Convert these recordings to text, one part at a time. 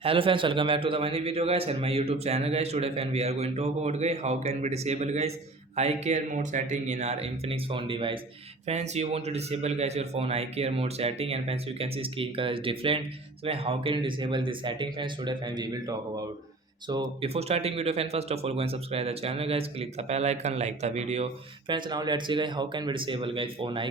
Hello friends, welcome back to the many video guys and my YouTube channel guys. Today friend we are going to talk about guys how can we disable guys eye care mode setting in our Infinix phone device. Friends, you want to disable guys your phone eye care mode setting, and friends you can see screen color is different. So how can you disable this setting friends? Today friend we will talk about. So before starting video friend, first of all go and subscribe the channel guys, click the bell icon, like the video. Friends, now let's see guys how can we disable guys phone eye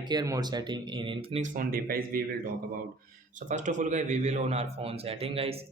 care mode setting in Infinix phone device we will talk about. So first of all guys we will on our phone setting guys.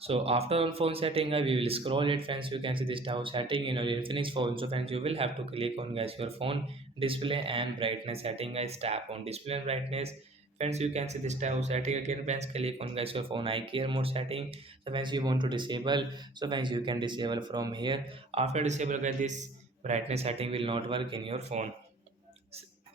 So after on phone setting, we will scroll it friends. You can see this tab setting in your Infinix phone. So friends, you will have to click on guys your phone display and brightness setting guys. Tap on display and brightness. Friends, you can see this tab setting again. Friends, click on guys your phone icare mode setting. So friends, you want to disable. So friends, you can disable from here. After disable guys, this brightness setting will not work in your phone.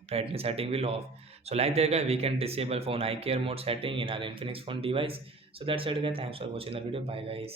Brightness setting will off. So like that guy, we can disable phone icare mode setting in our Infinix phone device. So that's it guys. Thanks for watching the video. Bye guys.